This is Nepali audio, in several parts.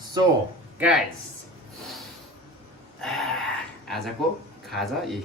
सो गाइस आजको खाजा यी।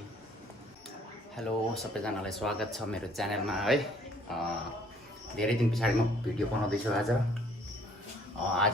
हेलो सबैजनालाई स्वागत छ मेरो च्यानलमा है। धेरै दिन पछाडि म भिडियो बनाउँदैछु आज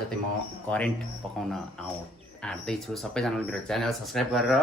चाहिँ म करेन्ट पकाउन आँट्दैछु। सबैजनाले मेरो च्यानल सब्सक्राइब गरेर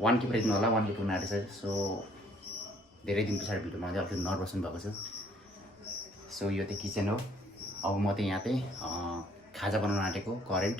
1K पुऱ्याइदिनु होला। 1K पुग्न आँटेछ। सो धेरै दिन पछाडि भिडियो बनाउँदै अलिक नर्भस पनि भएको छु। सो यो चाहिँ किचन हो। अब म चाहिँ यहाँ चाहिँ खाजा बनाउन आँटेको करेन्ट,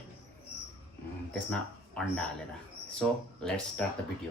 त्यसमा अन्डा हालेर। So let's start the video.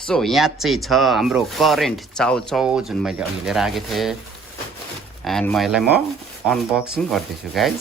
So यहाँ चाहिँ छ हाम्रो करेन्ट चाउचाउ जुन मैले अघि लिएर आएको थिएँ। एन्ड म यसलाई अनबक्सिङ गर्दैछु गाइज।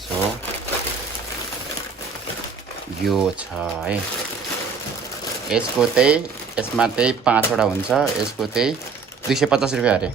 सो यो छ है। यसमा चाहिँ 5वटा हुन्छ। यसको चाहिँ 250 रुपियाँ अरे।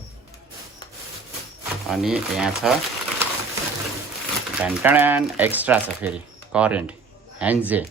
अनि यहाँ छ ढ्यान्टान एक्स्ट्रा छ फेरि करेन्ट ह्यान्जे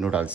नुडल्स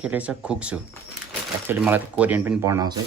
के रहेछ खुक्सु। एक्चुअली मलाई त कोरियन पनि पढ्न आउँछ है।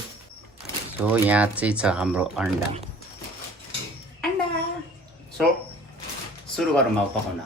सो यहाँ चाहिँ छ हाम्रो अन्डा। सो सुरु गरौँ अब पकाउन।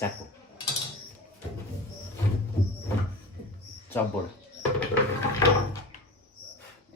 चाकु चपबोर्ड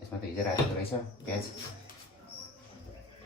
यसमा त हिजो राखेको रहेछ प्याज।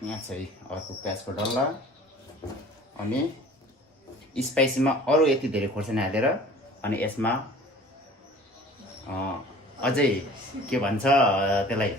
यहाँ चाहिँ अर्को प्याजको डल्ला। अनि स्पाइसीमा अरू यति धेरै खोर्सानी हालेर अनि यसमा अझै के भन्छ त्यसलाई,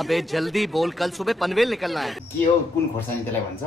अबे जल्दी बोल, कल सुबह पनवेल निकलना है। के हो कुन खोर्सानी त्यसलाई भन्छ?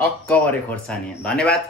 अक्कबरे खोर्सानी। धन्यवाद।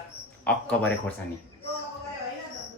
अक्कबरे खोर्सानी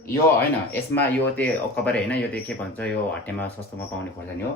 यो होइन, यसमा यो चाहिँ अक्कबरे होइन, यो चाहिँ के भन्छ, यो हट्टेमा सस्तोमा पाउने खोर्सानी हो।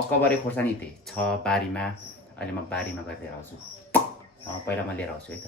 अक्कबरे खोर्सानी चाहिँ छ बारीमा। अहिले म बारीमा गएर लिएर आउँछु। पहिला म लिएर आउँछु है त।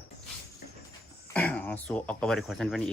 सो अक्कबरे खोर्सानी पनि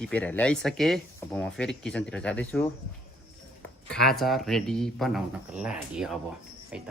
टिपेर ल्याइसकेँ। अब म फेरि किचनतिर जाँदैछु खाजा रेडी बनाउनको लागि अब है त।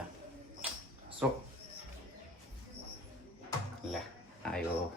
सो ल आयो।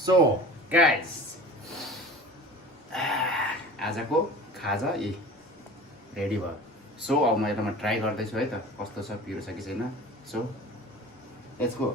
सो गाइस आजको खाजा रेडी भयो। सो अब म यसमा ट्राई गर्दैछु है त कस्तो छ, पिरो छ कि छैन। सो यसको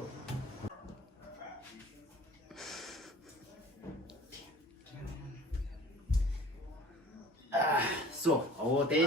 सो अब त्यही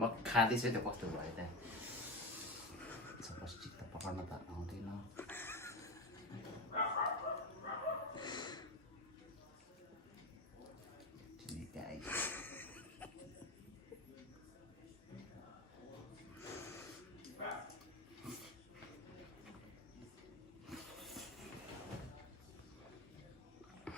म खाँदैछु है त कस्तो भयो त। चित्त पकाउन त आउँदैन। guys.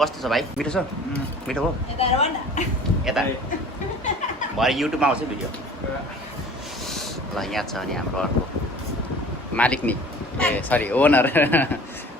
कस्तो छ भाइ मिठो छ मिठो हो यता भरे युट्युबमा आउँछ भिडियो ल यहाँ छ अनि हाम्रो अर्को मालिक नि ए सरी ओनर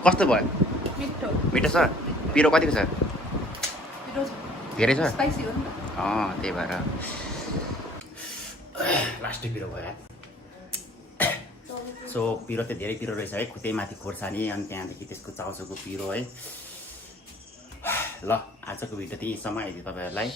कस्तो भयो मिठो छ पिरो कतिको छ धेरै छ त्यही भएर लास्टै पिरो भयो सो पिरो त धेरै पिरो रहेछ है खुट्टै माथि खोर्सानी अनि त्यहाँदेखि त्यसको चाउचाउको पिरो है ल आजको भिडियो त्यहीसम्म यदि तपाईँहरूलाई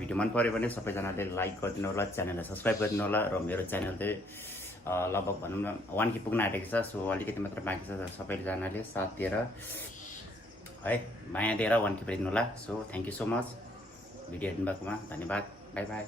भिडियो मन पऱ्यो भने सबैजनाले लाइक गरिदिनु होला च्यानललाई सब्सक्राइब गरिदिनु होला र मेरो च्यानल चाहिँ लगभग भनौँ न 1K पुग्न आँटेको छ सो अलिकति मात्र बाँकी छ सबैजनाले साथ दिएर है माया दिएर 1K पुऱ्याइदिनु होला so thank you so much video हेर्नु भएकोमा धन्यवाद बाई बाई